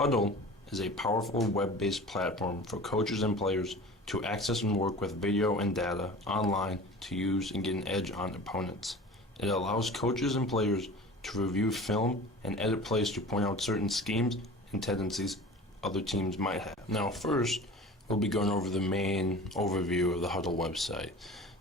Hudl is a powerful web-based platform for coaches and players to access and work with video and data online to use and get an edge on opponents. It allows coaches and players to review film and edit plays to point out certain schemes and tendencies other teams might have. Now first, we'll be going over the main overview of the Hudl website.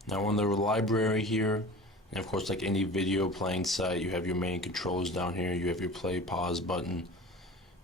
Now on the library here, and of course like any video playing site, you have your main controls down here, you have your play pause button,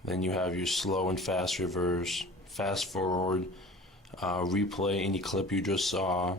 then you have your slow and fast reverse, fast forward, replay any clip you just saw,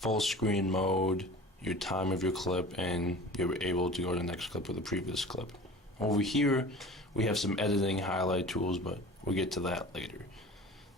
full screen mode, your time of your clip, and you're able to go to the next clip or the previous clip. Over here we have some editing highlight tools, but we'll get to that later.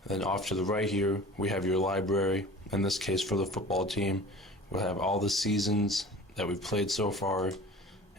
Then off to the right here we have your library. In this case for the football team, we'll have all the seasons that we've played so far,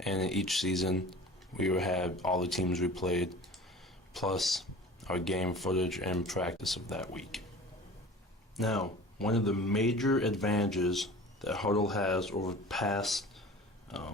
and in each season we will have all the teams we played plus our game footage and practice of that week. Now, one of the major advantages that Hudl has over past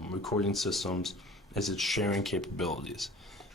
recording systems is its sharing capabilities.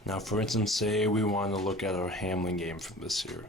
Now, for instance, say we want to look at our Hamlin game from this year.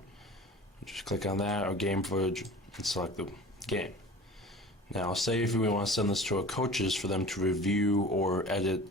Just click on that, our game footage, and select the game. Now, say if we want to send this to our coaches for them to review or edit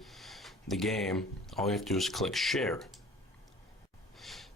the game, all you have to do is click share.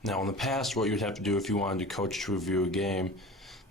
Now, in the past, what you would have to do if you wanted a coach to review a game,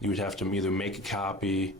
you would have to either make a copy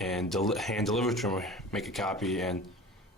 and hand deliver it to them, or make a copy and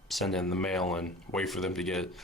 send it in the mail and wait for them to get it,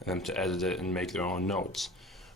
and them to edit it and make their own notes.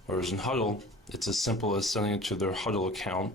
Whereas in Hudl, it's as simple as sending it to their Hudl account.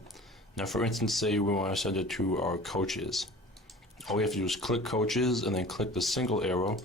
Now, for instance, say we want to send it to our coaches. All we have to do is click coaches and then click the single arrow,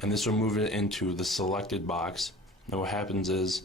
and this will move it into the selected box. Now what happens is,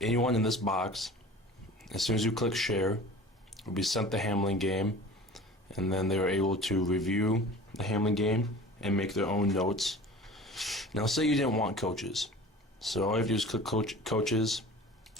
anyone in this box, as soon as you click share, will be sent the Hamlin game, and then they're able to review the Hamlin game and make their own notes. Now say you didn't want coaches, so all you have to do is click coaches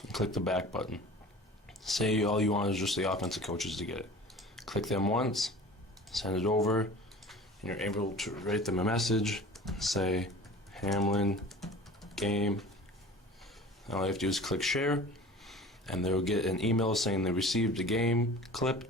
and click the back button. Say all you want is just the offensive coaches to get it. Click them once, send it over, and you're able to write them a message, say Hamlin game. All you have to do is click share, and they'll get an email saying they received the game clip,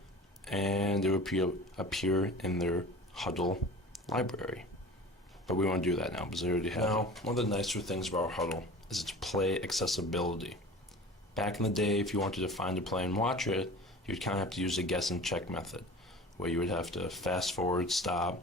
and it will appear in their Hudl library. But we want to do that now because they already have it. Now, one of the nicer things about Hudl is its play accessibility. Back in the day, if you wanted to find a play and watch it, you'd kind of have to use the guess and check method, where you would have to fast forward, stop,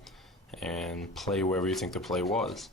and play wherever you think the play was.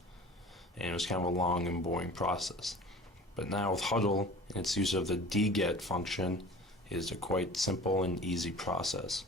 And it was kind of a long and boring process. But now with Hudl and its use of the dget function is a quite simple and easy process.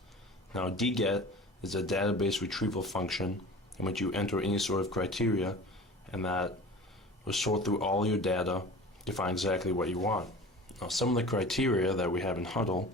Now dget is a database retrieval function in which you enter any sort of criteria, and that will sort through all your data to find exactly what you want. Now some of the criteria that we have in Hudl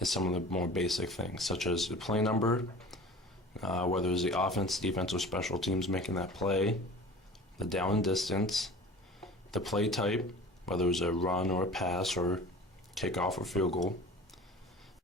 is some of the more basic things, such as the play number, whether it's the offense, defense, or special teams making that play, the down and distance, the play type, whether it's a run or a pass or kickoff or field goal.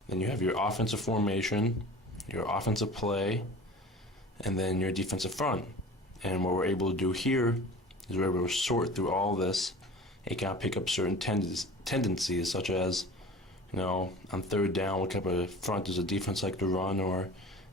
Then you have your offensive formation, your offensive play, and then your defensive front. And what we're able to do here is we're able to sort through all this and kind of pick up certain tendencies, such as, on third down, what type of front does a defense like to run, or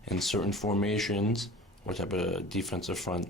in certain formations, what type of defensive front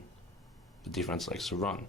the defense likes to run.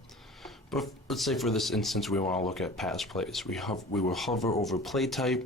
But let's say for this instance we want to look at pass plays. We will hover over play type,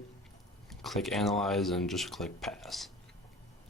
click analyze, and just click pass.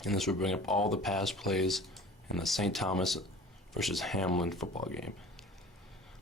And this will bring up all the pass plays in the St. Thomas versus Hamlin football game.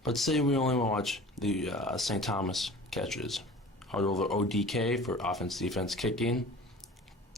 But say we only want to watch the St. Thomas catches. Hover over ODK for offense, defense, kicking,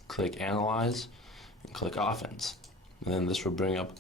click analyze, and click offense. And then this will bring up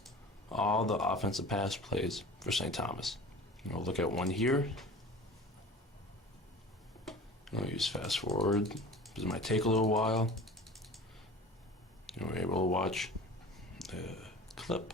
all the offensive pass plays for St. Thomas. We'll look at one here. I'll use fast forward because it might take a little while. And we're able to watch the clip.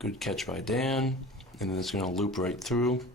Good catch by Dan, and then it's going to loop right through.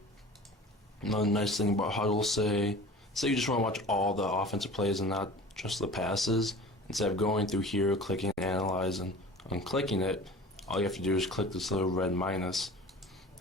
Another nice thing about Hudl, say you just want to watch all the offensive plays and not just the passes. Instead of going through here, clicking analyze, and unclicking it, all you have to do is click this little red minus,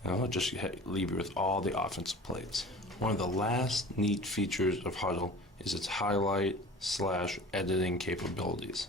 And I'll just leave you with all the offensive plays. One of the last neat features of Hudl is its highlight/editing capabilities.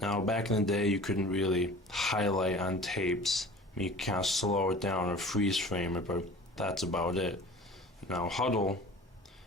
Now, back in the day, you couldn't really highlight on tapes. I mean, you kind of slow it down or freeze frame it, but that's about it. Now, Hudl,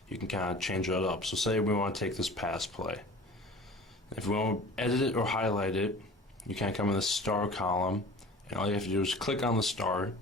you can kind of change that up. So say we want to take this pass play. If we want to edit it or highlight it, you can come in the star column, and all you have to do is click on the star, and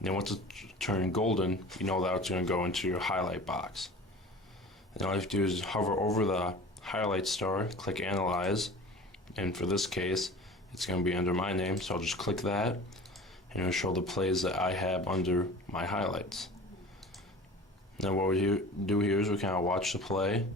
then once it's turned golden, you know that it's going to go into your highlight box. And all you have to do is hover over the highlight star, click Analyze, and for this case, it's going to be under my name, so I'll just click that, and it'll show the plays that I have under my highlights. Now what we do here is we kind of watch the play,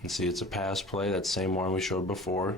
and see it's a pass play, that same one we showed before.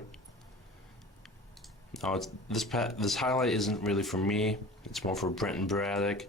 Now this highlight isn't really for me, it's more for Brenton Braddock,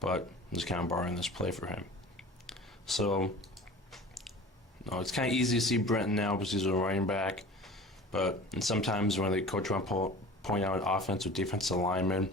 but I'm just kind of borrowing this play for him. So it's kind of easy to see Brenton now because he's a running back, and sometimes when the coach wants to point out an offense or defensive lineman,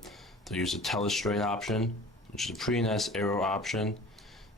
they'll use a telestrate option, which is a pretty nice arrow option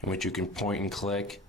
in which you can point and click,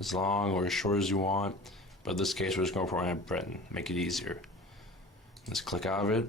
as long or as short as you want. But in this case, we're just going to point at Brenton, make it easier. Just click out of it.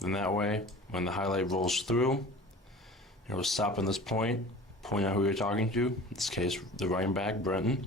Then that way, when the highlight rolls through, it will stop on this point out who you're talking to. In this case, the running back, Brenton.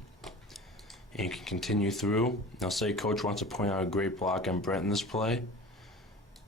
And you can continue through. Now say coach wants to point out a great block on Brenton this play.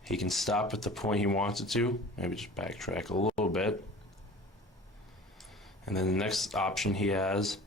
He can stop at the point he wants it to, maybe just backtrack a little bit. And then the next option he has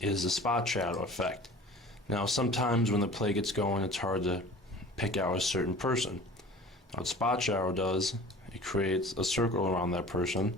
is the spot shadow effect. Now sometimes when the play gets going, it's hard to pick out a certain person. Now what spot shadow does, it creates a circle around that person.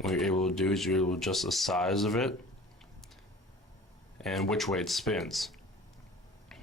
What you're able to do is you're able to adjust the size of it and which way it spins.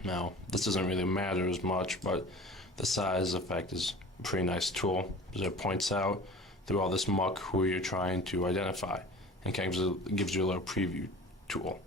Now this doesn't really matter as much, but the size effect is a pretty nice tool because it points out through all this muck who you're trying to identify and kind of gives you a little preview tool.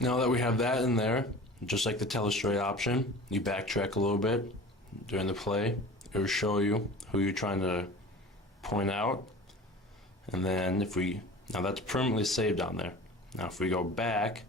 Now that we have that in there, just like the telestrate option, you backtrack a little bit during the play. It will show you who you're trying to point out, and then now that's permanently saved on there. Now if we go back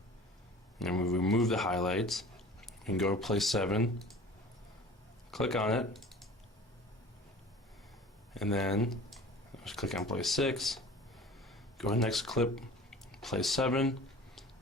and we remove the highlights and go to play 7, click on it, and then just click on play 6, go to next clip, play 7.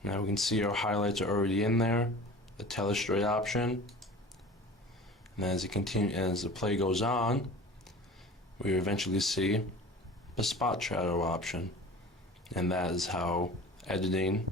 Now we can see our highlights are already in there, the telestrate option, and then as the play goes on, we eventually see the spot shadow option, and that is how editing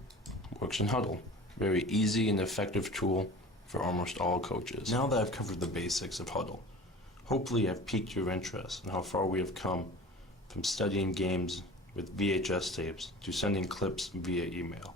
works in Hudl. Very easy and effective tool for almost all coaches. Now that I've covered the basics of Hudl, hopefully I've piqued your interest in how far we have come from studying games with VHS tapes to sending clips via email.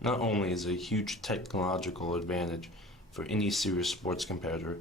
Not only is it a huge technological advantage for any serious sports competitor,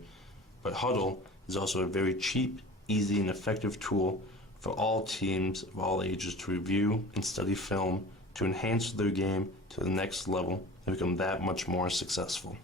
but Hudl is also a very cheap, easy, and effective tool for all teams of all ages to review and study film to enhance their game to the next level and become that much more successful.